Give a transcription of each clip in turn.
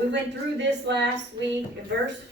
We went through this last week, verse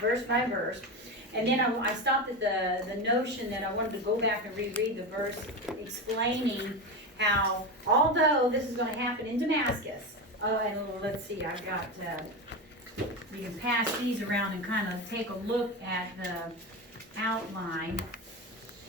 by verse. And then I stopped at the notion that I wanted to go back and reread the verse explaining how, although this is going to happen in Damascus, and let's see, I've got, you can pass these around and kind of take a look at the outline.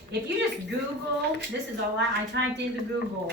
If you just Google, this is all I typed into Google,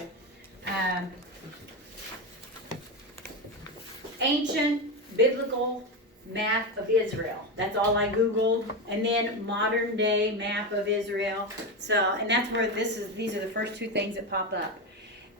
ancient biblical map of Israel. That's all I Googled. And then modern day map of Israel. So, and that's where these are the first two things that pop up.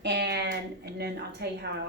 And then I'll tell you how I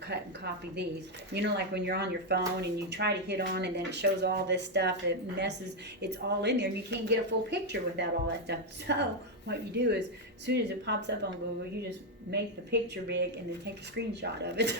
cut and copy these. You know, like when you're on your phone and you try to hit on and then it shows all this stuff, it messes, it's all in there and you can't get a full picture without all that stuff. So what you do is, as soon as it pops up on Google, you just make the picture big and then take a screenshot of it.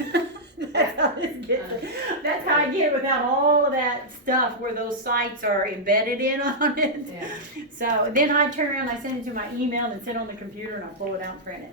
That's how I get it without all of that stuff where those sites are embedded in on it. Yeah. So then I turn around, I send it to my email and sit on the computer and I pull it out and print it.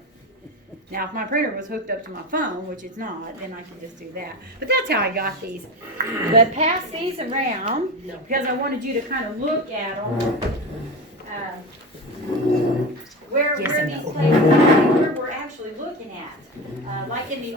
Now, if my printer was hooked up to my phone, which it's not, then I can just do that. But that's how I got these. But pass these around because I wanted you to kind of look at them. Where these places are, where we're actually looking at. Like in the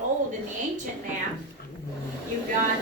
ancient map, you've got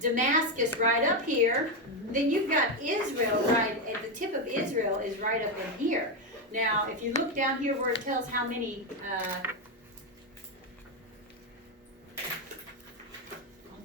Damascus right up here. Then you've got Israel right at the tip of Israel is right up in here. Now, if you look down here where it tells how many, I'll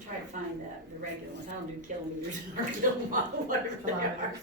try to find the regular ones. I don't do kilometers or kilomiles, whatever they are.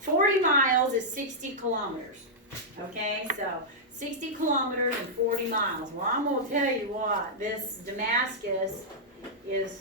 40 miles is 60 kilometers. Okay, so 60 kilometers and 40 miles. Well, I'm going to tell you what, this Damascus is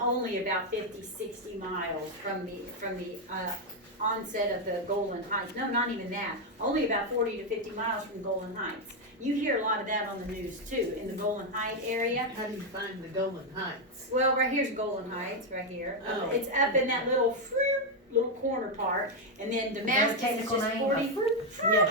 only about 50, 60 miles from the onset of the Golan Heights. No, not even that. Only about 40 to 50 miles from Golan Heights. You hear a lot of that on the news too, in the Golan Heights area. How do you find the Golan Heights? Well, right here's Golan Heights, right here. Oh. It's up in that little corner part, and then Damascus is just 40. Yeah.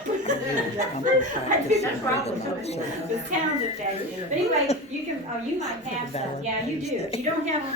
I think that's probably the sound effect. But anyway, you can. You might pass them. Yeah, you do. If you don't have them,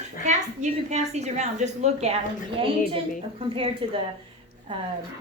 you can pass these around. Just look at them. The ancient compared to the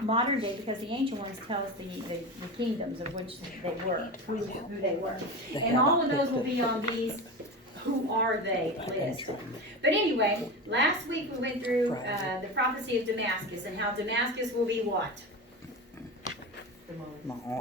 modern day, because the ancient ones tell us the kingdoms of which they were, who they were, and all of those will be on these. Who are they list. But anyway, last week we went through the prophecy of Damascus and how Damascus will be what?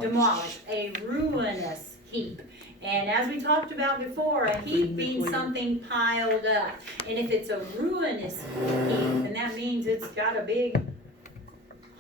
Demolished. A ruinous heap. And as we talked about before, a heap means something piled up. And if it's a ruinous heap, then that means it's got a big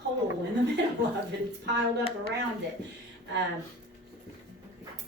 hole in the middle of it. It's piled up around it.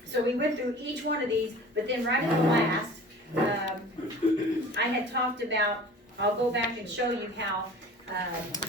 So we went through each one of these, but then right at the last, I had talked about, I'll go back and show you how,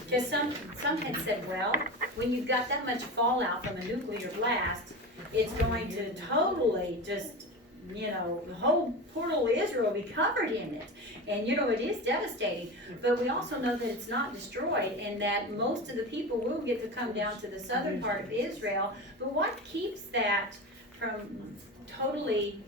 because some had said, well, when you've got that much fallout from a nuclear blast, it's going to totally just, the whole portal of Israel will be covered in it. And, it is devastating. But we also know that it's not destroyed and that most of the people will get to come down to the southern part of Israel. But what keeps that from totally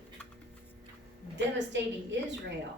devastating Israel?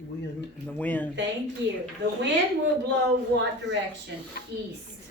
The wind. Thank you. The wind will blow what direction? East.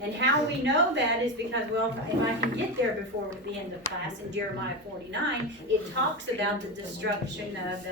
And how we know that is because, well, if I can get there before the end of class in Jeremiah 49, it talks about the destruction of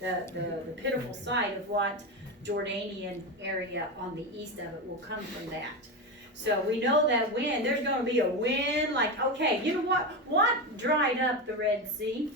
the pitiful sight of what Jordanian area on the east of it will come from that. So we know that wind, there's going to be a wind like, okay, you know what? What dried up the Red Sea?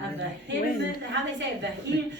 Of the Hinnom, how they say it,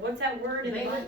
what's that word in the Bible?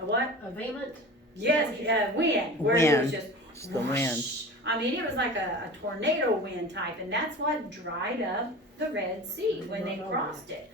A what? A vehement? Yes, wind, where it was just It's the wind. whoosh. I mean, it was like a tornado wind type, and that's what dried up the Red Sea when they crossed it.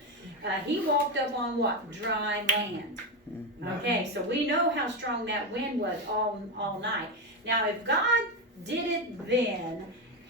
He walked up on what? Dry land. Okay, so we know how strong that wind was all night. Now, if God did it then,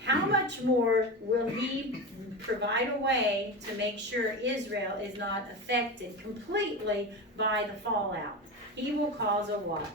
how much more will He provide a way to make sure Israel is not affected completely by the fallout? He will cause a what?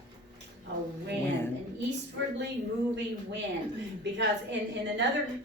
A wind, an eastwardly moving wind. Because in another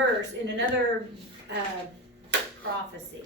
verse, in another prophecy,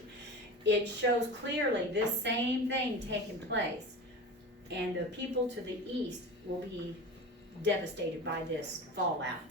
it shows clearly this same thing taking place. And the people to the east will be devastated by this fallout,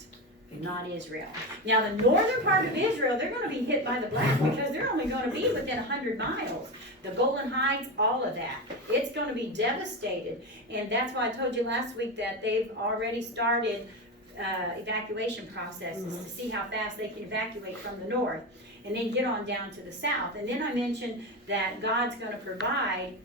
not Israel. Now, the northern part of Israel, they're going to be hit by the blast because they're only going to be within 100 miles. The Golan Heights, all of that. It's going to be devastated. And that's why I told you last week that they've already started evacuation processes to see how fast they can evacuate from the north and then get on down to the south. And then I mentioned that God's going to provide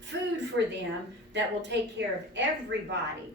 food for them that will take care of everybody.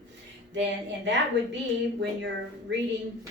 Then, and that would be when you're reading,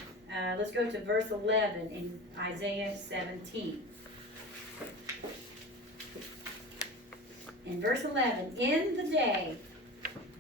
let's go to verse 11 in Isaiah 17. In verse 11, in the day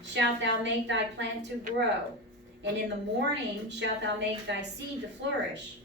shalt thou make thy plant to grow, and in the morning shalt thou make thy seed to flourish,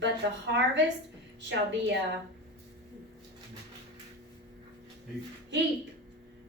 but the harvest shall be a heap.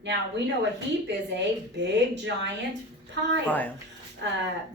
Now, we know a heap is a big, giant pile.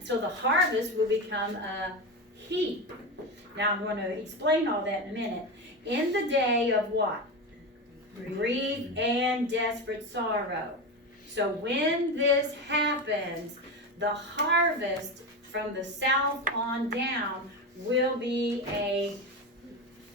So the harvest will become a heap. Now, I'm going to explain all that in a minute. In the day of what? Grief and desperate sorrow. So when this happens, the harvest from the south on down will be a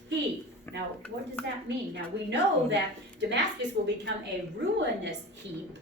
heap. Now, what does that mean? Now, we know that Damascus will become a ruinous heap.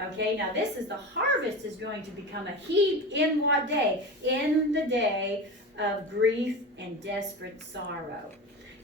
Okay, now this is the harvest is going to become a heap in what day? In the day of grief and desperate sorrow.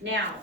Now,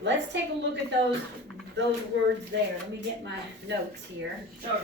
let's take a look at those words there. Let me get my notes here. So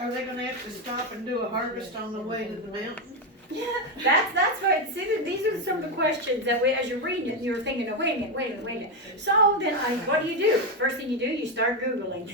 are they gonna have to stop and do a harvest on the way to the mountain? Yeah, that's right. See, these are some of the questions that as you're reading it, you're thinking, oh, wait a minute. So then what do? First thing you do, you start Googling.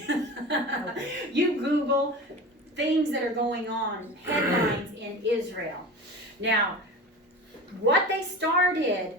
You Google things that are going on, headlines in Israel. Now, what they started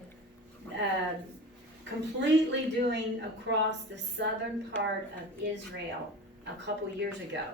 completely doing across the southern part of Israel a couple years ago.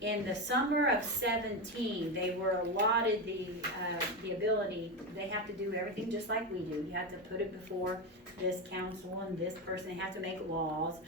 In the summer of 17, they were allotted the ability, they have to do everything just like we do. You have to put it before this council and this person, they have to make laws.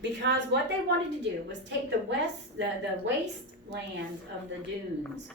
Because what they wanted to do was take the wastelands of the dunes.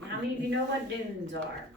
How many of you know what dunes are?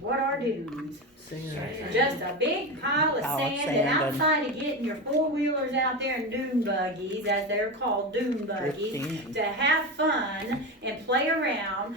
What are dunes? Sand. Just a big pile of sand, and outside of getting your four-wheelers out there and dune buggies, as they're called, dune buggies, Drifting. to have fun and play around.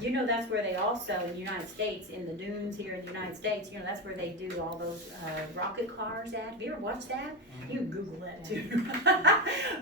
You know, that's where they also, in the United States, in the dunes here in the United States, you know, that's where they do all those rocket cars at. Have you ever watched that? You can Google that too.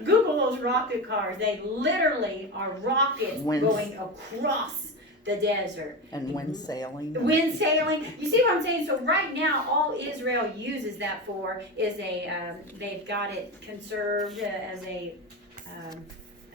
Google those rocket cars. They literally are rockets going across the desert. And wind sailing. Wind sailing. You see what I'm saying? So right now, all Israel uses that for is they've got it conserved as a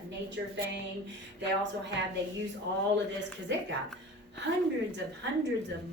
nature thing. They also they use all of this because they've got hundreds of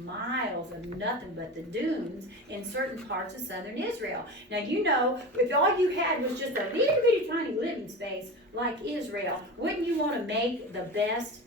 miles of nothing but the dunes in certain parts of southern Israel. Now, you know, if all you had was just a little bitty tiny living space like Israel, wouldn't you want to make the best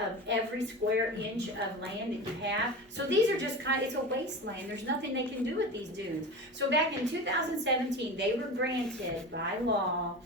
of every square inch of land that you have? So these are just it's a wasteland. There's nothing they can do with these dunes. So back in 2017, they were granted by law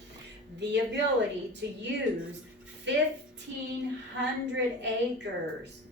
the ability to use 1,500 acres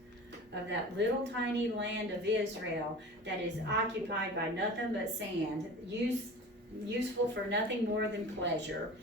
of that little tiny land of Israel that is occupied by nothing but sand, useful for nothing more than pleasure,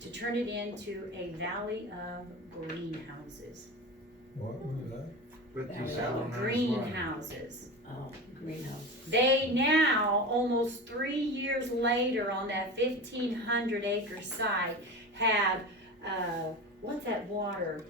to turn it into a valley of greenhouses. What was that? Greenhouses. Oh, greenhouse. They now, almost 3 years later, on that 1,500 acre site, have, what's that water?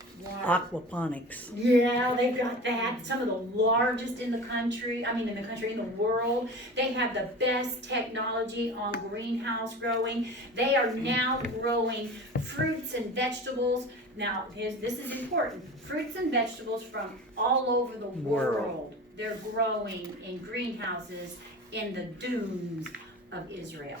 Aquaponics. Yeah, they've got that. Some of the largest in the country, in the world. They have the best technology on greenhouse growing. They are now growing fruits and vegetables. Now, this is important. Fruits and vegetables from all over the world. They're growing in greenhouses in the dunes of Israel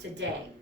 today.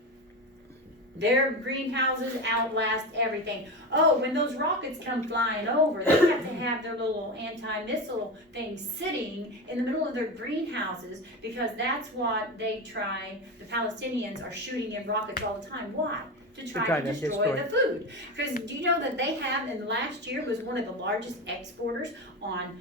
Their greenhouses outlast everything. Oh, when those rockets come flying over, they have to have their little anti-missile things sitting in the middle of their greenhouses because that's what they try. The Palestinians are shooting in rockets all the time. Why? To try to destroy the food. Because do you know that they have, in the last year, was one of the largest exporters on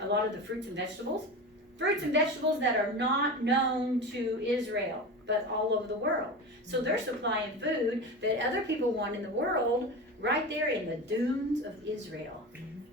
a lot of the fruits and vegetables? Fruits and vegetables that are not known to Israel, but all over the world. So they're supplying food that other people want in the world right there in the dunes of Israel.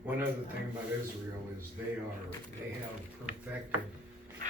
One other thing about Israel is they have perfected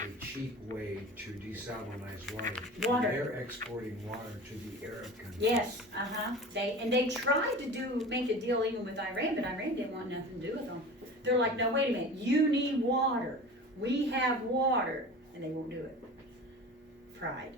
a cheap way to desalinize water. They're exporting water to the Arab countries. Yes, they tried to make a deal even with Iran, but Iran didn't want nothing to do with them. They're like, no, wait a minute, you need water. We have water, and they won't do it. Pride.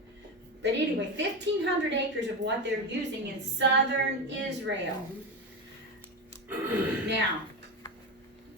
But anyway, 1,500 acres of what they're using in southern Israel. Now,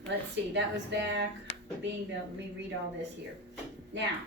let's see, that was back, being built, let me read all this here. Now,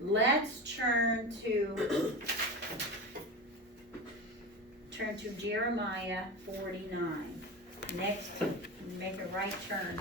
let's turn to Jeremiah 49. Next, make a right turn.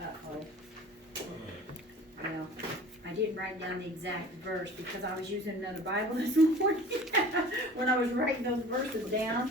Uh-oh. Well, I didn't write down the exact verse because I was using another Bible this morning when I was writing those verses down.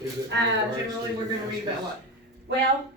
Is it Generally, we're gonna read about what? Well,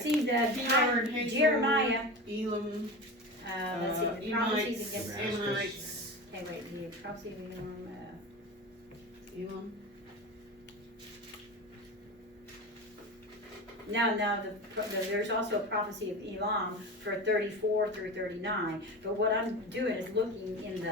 see the Kedar and Hazel, Jeremiah, Elam, let's see, the prophecies Emites, against, Ammonites, okay, wait, the prophecy of Elam. Now, there's also a prophecy of Elam for 34 through 39, but what I'm doing is looking in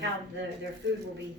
how their food will be,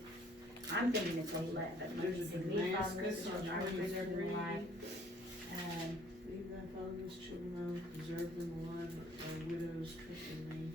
I'm thinking it's 11. Let me There's a see, me, father, Damascus children, on I will preserve them 23. alive. Leave thy fatherless children alone, preserve them alive, thy widows trust in thee.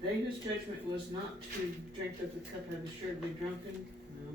They whose judgment was not to drink of the cup have assuredly drunken. No.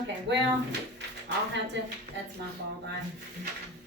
Okay, well, I'll have to, that's my fault,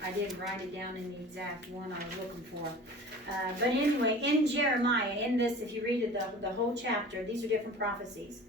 I didn't write it down in the exact one I was looking for. But anyway, in Jeremiah, in this, if you read it, the whole chapter, these are different prophecies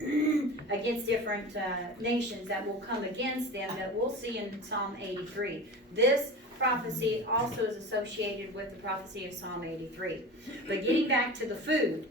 against different nations that will come against them that we'll see in Psalm 83. This prophecy also is associated with the prophecy of Psalm 83. But getting back to the food,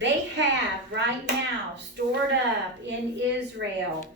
they have right now stored up in Israel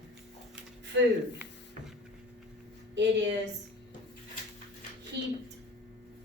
food. It is heaped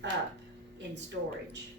up in storage.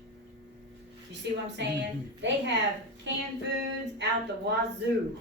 You see what I'm saying? They have canned foods out the wazoo.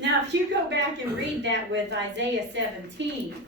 Now, if you go back and read that with Isaiah 17,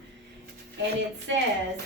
and it says,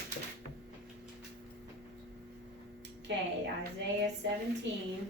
okay, Isaiah 17,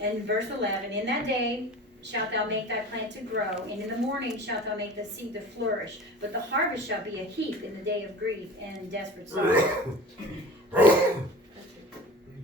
and verse 11, in that day shalt thou make thy plant to grow, and in the morning shalt thou make the seed to flourish, but the harvest shall be a heap in the day of grief and desperate sorrow. Thank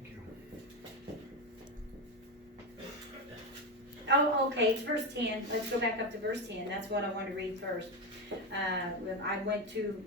you. Oh, okay, it's verse 10. Let's go back up to verse 10. That's what I want to read first. I went too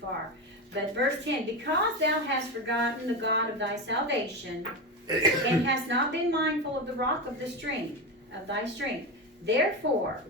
far. But verse 10, because thou hast forgotten the God of thy salvation, and hast not been mindful of the rock of thy strength, therefore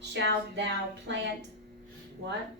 shalt thou plant what?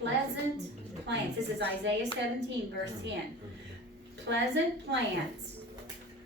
Pleasant plants. This is Isaiah 17, verse 10. Pleasant plants,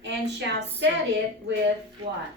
and shall set it with what?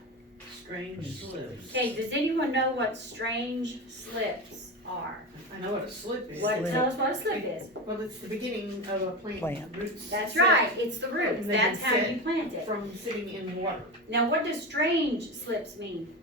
Strange slips. Okay, does anyone know what strange slips are? I know what a slip is. Tell us what a slip is. Well, it's the beginning of a plant. Roots That's set right, it's the roots. And then That's it's how set you plant it. from sitting in water. Now, what does strange slips mean?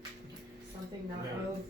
Something not No.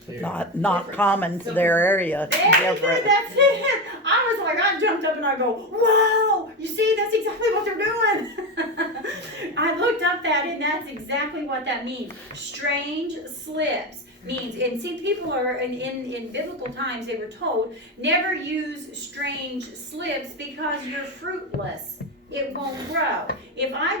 real. Not common to their area. Very good, Different. that's it. I was like, I jumped up and I go, whoa, you see, that's exactly what they're doing. I looked up that and that's exactly what that means. Strange slips means, and see, people are, in biblical times, they were told, never use strange slips because you're fruitless. It won't grow. If I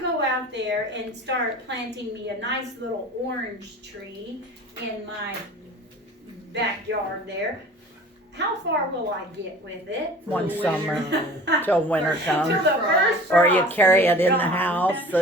go out there and start planting me a nice little orange tree in my backyard there, how far will I get with it? One Winter. summer till winter Till comes. the first Or you frost carry is it in the gone. house.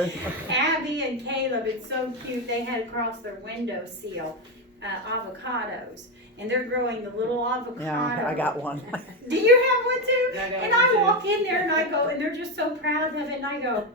Abby and Caleb, it's so cute, they had across their windowsill avocados, and they're growing the little avocado. Yeah, I got one. Do you have one too? I got And one I too. walk in there and I go, and they're just so proud of it, and I go,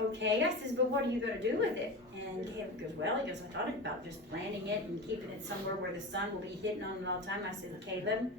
okay, I says, but what are you gonna do with it? And Caleb goes, well, he goes, I thought about just planting it and keeping it somewhere where the sun will be hitting on it all the time. I said, Caleb,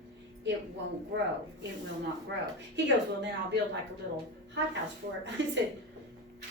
it won't grow, it will not grow. He goes, well, then I'll build like a little hothouse for it. I said,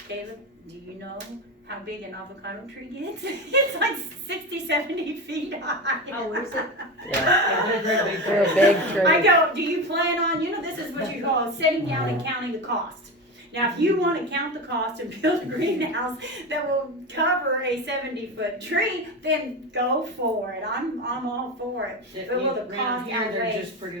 Caleb, do you know how big an avocado tree gets? It's like 60, 70 feet high. Oh, is it? Yeah. They're a big They're a big tree. I go, do you plan on, this is what you call sitting down and counting the cost. Now, if you want to count the cost and build a greenhouse that will cover a 70-foot tree, then go for it. I'm all for it. But will the Around cost here, they're outrageous? just pretty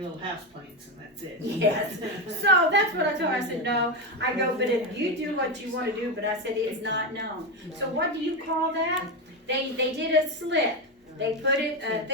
little house plants and that's it. Yes. So that's what I told her. I said, no. I go, but if you do what you want to do, but I said, it's not known. So what do you call that? They did a slip. They put it, the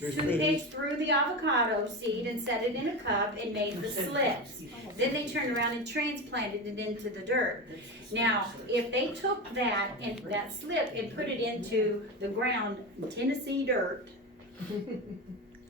toothpaste through the avocado seed and set it in a cup and made the slips. Then they turned around and transplanted it into the dirt. Now, if they took that and that slip and put it into the ground, Tennessee dirt,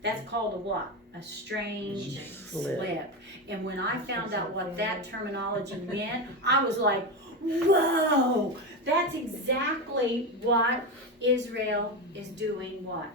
that's called a what? A strange slip. And when I found out what that terminology meant, I was like, whoa, that's exactly what Israel is doing what?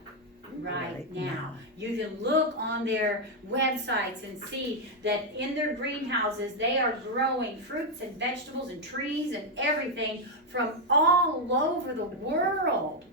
Right now. You can look on their websites and see that in their greenhouses they are growing fruits and vegetables and trees and everything from all over the world.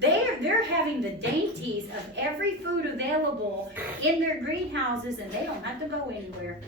They're having the dainties of every food available in their greenhouses and they don't have to go anywhere.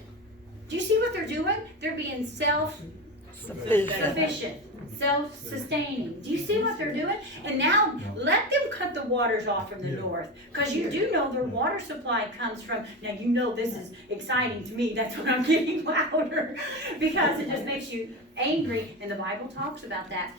Do you see what they're doing? They're being self-sufficient, self-sustaining. Do you see what they're doing? And now let them cut the waters off from the north, because you do know their water supply comes from, now you know this is exciting to me, that's when I'm getting louder, because it just makes you angry, and the Bible talks about that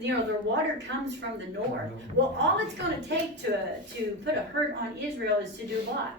their water comes from the north. Well, all it's going to take to put a hurt on Israel is to do what?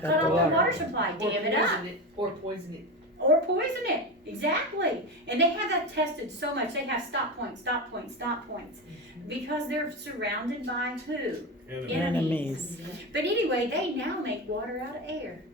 Cut off the water supply, dam it up. Or poison it. Or poison it, exactly. And they have that tested so much. They have stop points, because they're surrounded by who? Enemies. But anyway, they now make water out of air.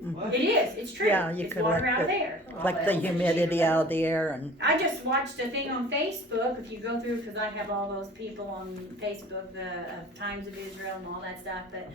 What? It is, it's true. Yeah, you It's could water let out of the- air. Like the humidity out of the air and I just watched a thing on Facebook, if you go through, because I have all those people on Facebook, the Times of Israel and all that stuff, but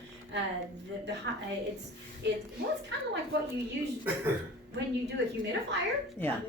it's kind of like what you use when you do a humidifier. yeah.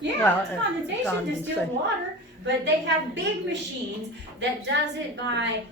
Yeah, Well, it's condensation, distilled water, but they have big machines that does it by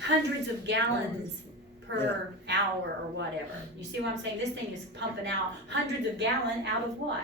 hundreds of gallons per hour or whatever. You see what I'm saying? This thing is pumping out hundreds of gallons out of what?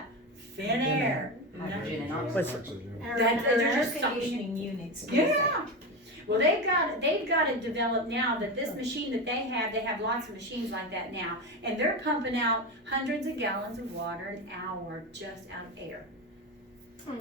Thin air. Hydrogen and Was- oxygen. That's Our just air something- conditioning units. Yeah. Well, they've got it developed now that this machine that they have lots of machines like that now, and they're pumping out hundreds of gallons of water an hour just out of air. But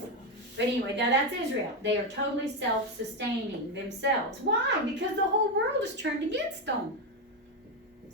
anyway, now that's Israel. They are totally self-sustaining themselves. Why? Because the whole world is turned against them.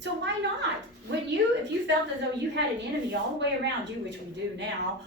So why not? If you felt as though you had an enemy all the way around you, which we do now,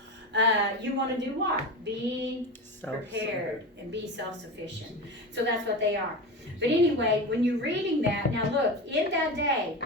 you want to do what? Be prepared and be self-sufficient. So that's what they are. But anyway, when you're reading that, now look, in that day,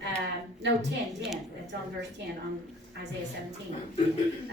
10, it's on verse 10 on Isaiah 17.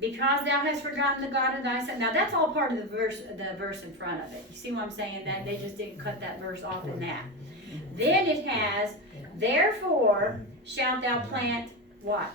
Because thou hast forgotten the God of thy son. Now that's all part of the verse in front of it. You see what I'm saying? That they just didn't cut that verse off in that. Then it has, therefore shalt thou plant what?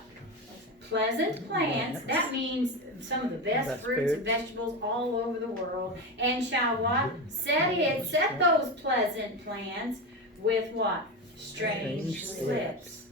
Pleasant plants. That means some of the best fruits and vegetables all over the world. And shall what? Set those pleasant plants with what? strange Strange lips.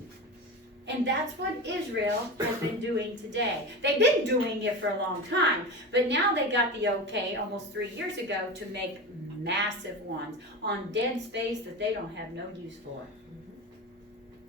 And that's what Israel has been doing today. They've been doing it for a long time, but now they got the okay almost 3 years ago to make massive ones on dead space that they don't have no use for.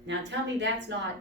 Now tell me that's not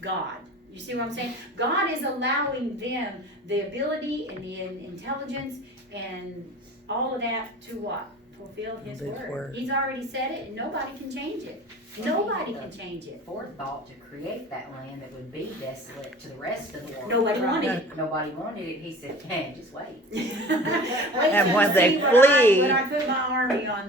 God. You see what I'm saying? God is allowing them the ability and the intelligence and all of that to what? Fulfill His word. He's already said it and nobody can change it. Nobody can change it. Forethought to create that land that would be desolate to the rest of the world. Nobody wanted it. Nobody wanted it. He said, "Hey, just wait." And when they When flee, I put my army on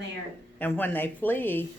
there, and when they flee,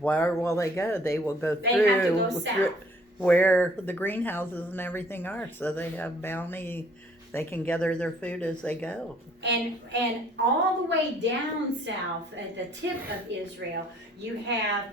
where will they go? They will go they have to through go south. where the greenhouses and everything are, so they have bounty. They can gather their food as they go. And all the way down south at the tip of Israel, you have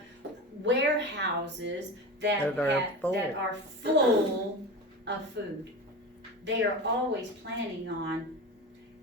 warehouses that are full of food. They are always planning on,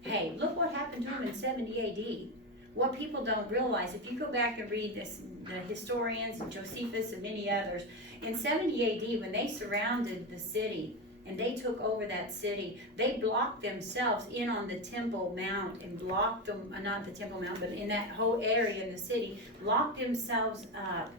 hey, look what happened to them in 70 AD. What people don't realize, if you go back and read this, the historians and Josephus and many others, in 70 AD when they surrounded the city, and they took over that city, they blocked themselves in on the Temple Mount and blocked them, not the Temple Mount, but in that whole area in the city, locked themselves up.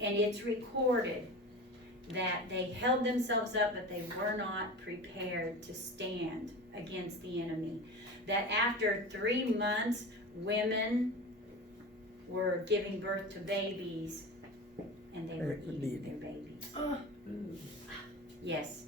And it's recorded that they held themselves up, but they were not prepared to stand against the enemy. That after 3 months, women were giving birth to babies, and they were eating their babies. Yes.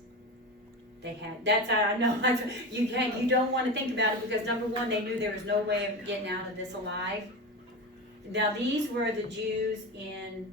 They had, that's how I know, you don't want to think about it because number one, they knew there was no way of getting out of this alive. Now these were the Jews in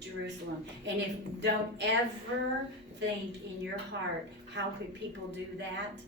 Jerusalem. And if don't ever think in your heart, how could people do that?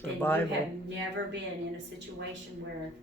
Survival. Then you have never been in a situation where,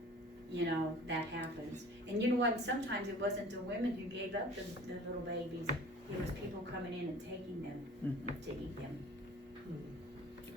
that happens. And you know what, sometimes it wasn't the women who gave up the little babies. It was people coming in and taking them to eat them.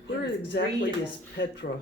Where It's exactly breedable. is Petra?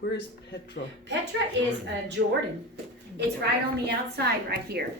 Where is Petra? Petra is Jordan. It's right on the outside right here.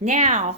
Now,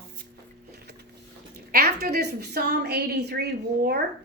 after this Psalm 83 war,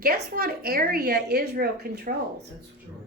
guess what area Israel controls?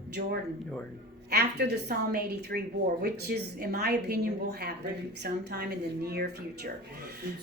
Jordan. After the Psalm 83 war, which is, in my opinion, will happen sometime in the near future.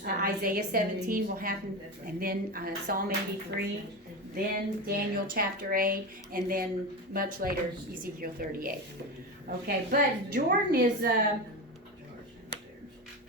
Isaiah 17 will happen, and then Psalm 83, then Daniel chapter 8, and then much later Ezekiel 38. Okay, but Jordan is,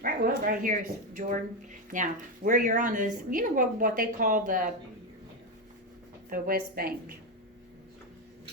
right here is Jordan. Now, where you're on is, what they call the West Bank.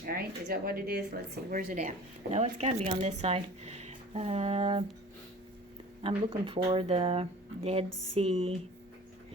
All right, is that what it is? Let's see, where's it at? No, it's got to be on this side. I'm looking for the Dead Sea.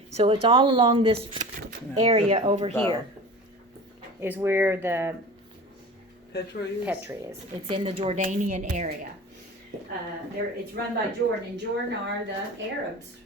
So it's all along this area over here is where the Petra is? Petra is. It's in the Jordanian area. It's run by Jordan, and Jordan are the Arabs.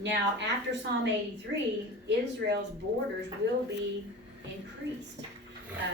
Now, after Psalm 83, Israel's borders will be increased.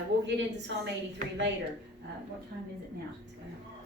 We'll get into Psalm 83 later. What time is it now?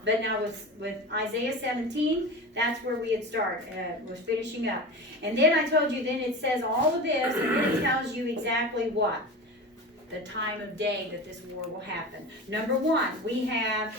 But now with Isaiah 17, that's where we had started, was finishing up. And then I told you, then it says all of this, and then it tells you exactly what? The time of day that this war will happen. Number one, we have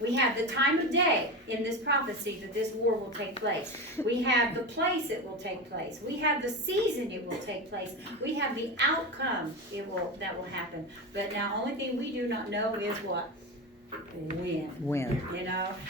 the time of day in this prophecy that this war will take place. We have the place it will take place. We have the season it will take place. We have the outcome that will happen. But now, only thing we do not know is what? When.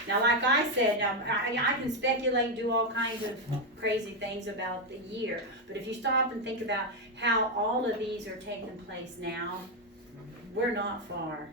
Now like I said, I can speculate, do all kinds of crazy things about the year, but if you stop and think about how all of these are taking place now, we're not far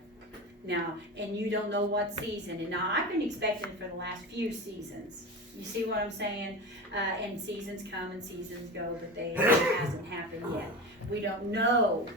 now, and you don't know what season. And now I've been expecting for the last few seasons. You see what I'm saying? And seasons come and seasons go, but it hasn't happened yet. We don't know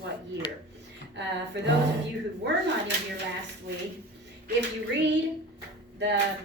what year. For those of you who were not in here last week, if you read the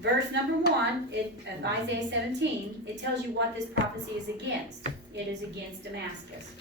verse number 1 of Isaiah 17, it tells you what this prophecy is against. It is against Damascus.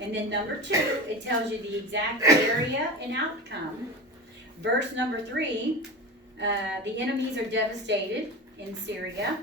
And then number 2, it tells you the exact area and outcome. Verse number 3, the enemies are devastated in Syria.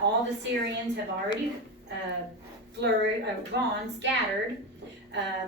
All the Syrians have already gone, scattered.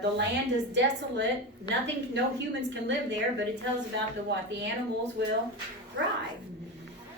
The land is desolate. Nothing, no humans can live there, but it tells about the what? The animals will thrive.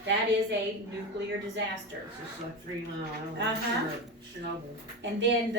That is a nuclear disaster. It's just like 3 Mile Island, Uh-huh. Chernobyl. And then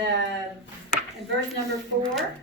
in verse number 4,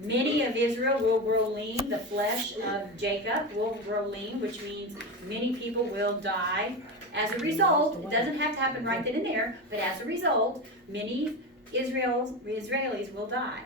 many of Israel will grow lean, the flesh of Jacob will grow lean, which means many people will die. As a result, it doesn't have to happen right then and there, but as a result, many Israelis will die.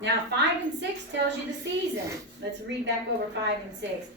Now 5 and 6 tells you the season. Let's read back over 5 and 6.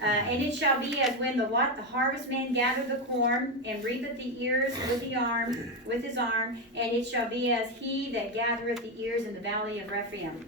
And it shall be as when the harvestman gathereth the corn, and reapeth the ears with his arm, and it shall be as he that gathereth the ears in the valley of Rephaim.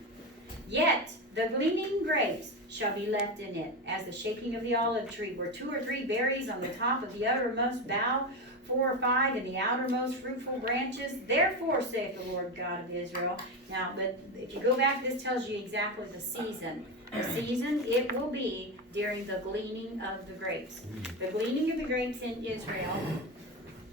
Yet the gleaning grapes shall be left in it, as the shaking of the olive tree, where 2 or 3 berries on the top of the uttermost bough, 4 or 5 in the outermost fruitful branches. Therefore saith the Lord God of Israel. Now, but if you go back, this tells you exactly the season. The season, it will be during the gleaning of the grapes. The gleaning of the grapes in Israel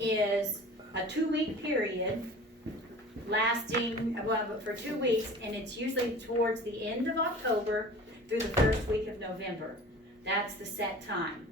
is a 2-week period lasting, for 2 weeks, and it's usually towards the end of October through the first week of November. That's the set time.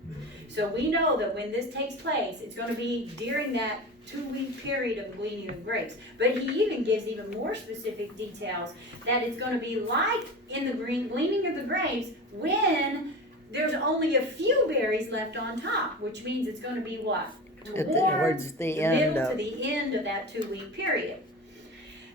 So we know that when this takes place, it's going to be during that 2-week period of gleaning of grapes. But he even gives even more specific details that it's going to be like in the gleaning of the grapes when there's only a few berries left on top, which means it's going to be what? Towards the end middle of. to the end of that 2-week period.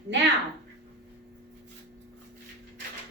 Now,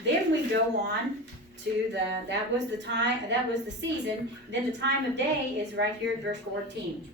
then we go on to that was the time, that was the season. Then the time of day is right here at verse 14.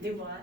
Do what?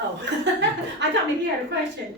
Oh, I thought maybe you had a question.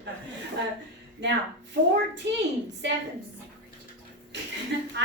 Now,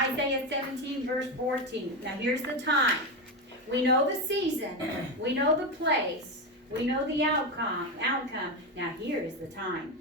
Isaiah 17 verse 14. Now here's the time. We know the season. We know the place. We know the outcome. Now here is the time.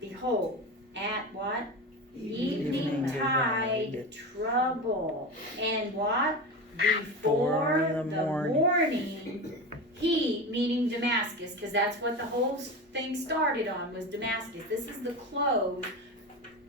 Behold, at what? Evening tide trouble. And what? Before the morning. He, meaning Damascus, because that's what the whole thing started on, was Damascus. This is the close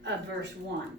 of verse 1.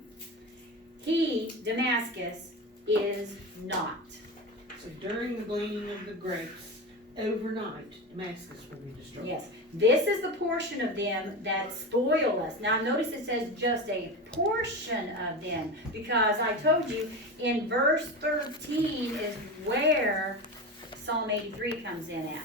He, Damascus, is not. So during the gleaning of the grapes, overnight, Damascus will be destroyed. Yes. This is the portion of them that spoil us. Now notice it says just a portion of them, because I told you in verse 13 is where Psalm 83 comes in at.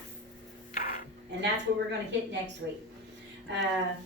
And that's what we're going to hit next week.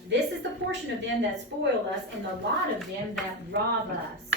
This is the portion of them that spoil us, and the lot of them that rob us.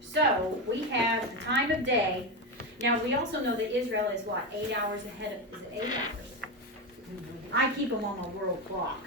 So we have the time of day. Now we also know that Israel is what? 8 hours ahead of, is it 8 hours? I keep them on my world clock.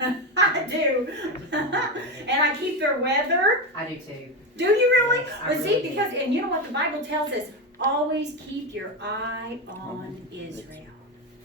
I do. And I keep their weather. I do too. Do you really? Yes, I But see, really do. because, and you know what the Bible tells us? Always keep your eye on Israel.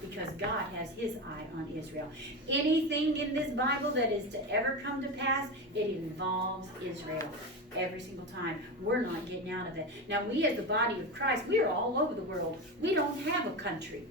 Because God has his eye on Israel. Anything in this Bible that is to ever come to pass, it involves Israel. Every single time. We're not getting out of it. Now we as the body of Christ, we are all over the world. We don't have a country.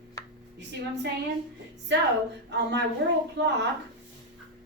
You see what I'm saying? So, on my world clock,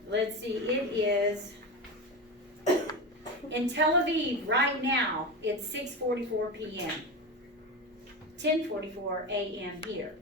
let's see, it is in Tel Aviv right now, it's 6:44 p.m. 10:44 a.m. here.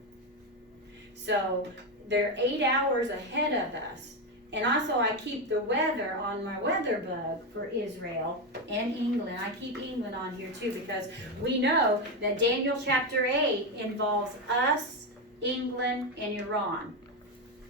So, they're 8 hours ahead of us. And also I keep the weather on my weather bug for Israel and England. I keep England on here too, because we know that Daniel chapter 8 involves us, England, and Iran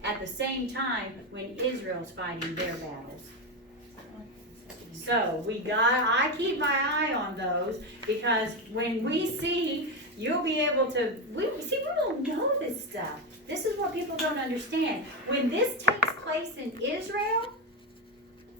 at the same time when Israel's fighting their battles. So I keep my eye on those, because when we see, you'll be able to, we don't know this stuff. This is what people don't understand. When this takes place in Israel,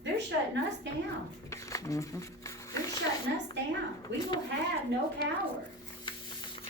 they're shutting us down. Mm-hmm. They're shutting us down. We will have no power.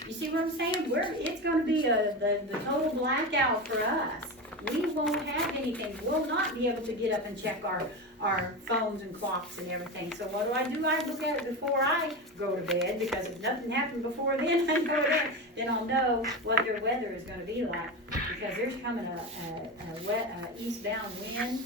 You see what I'm saying? It's going to be the total blackout for us. We won't have anything. We'll not be able to get up and check our our phones and clocks and everything. So what do? I look at it before I go to bed, because if nothing happened before then, I know that, then I'll know what their weather is gonna be like. Because there's coming a eastbound wind,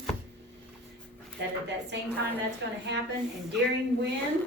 that at that same time that's gonna happen, and during wind,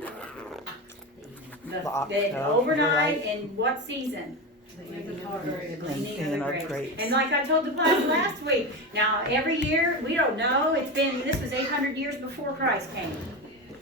the October, overnight, right? and what season? The gleaning of And the our grapes. grapes. And like I told the class last week, now every year, we don't know, this was 800 years before Christ came.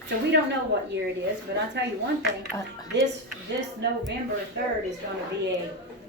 So we don't know what year it is, but I'll tell you one thing, this November 3rd is gonna be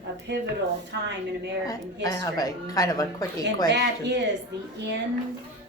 a pivotal time in American history. I have a kind of a quickie And that question. is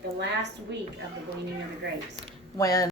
the last week of the gleaning of the grapes. When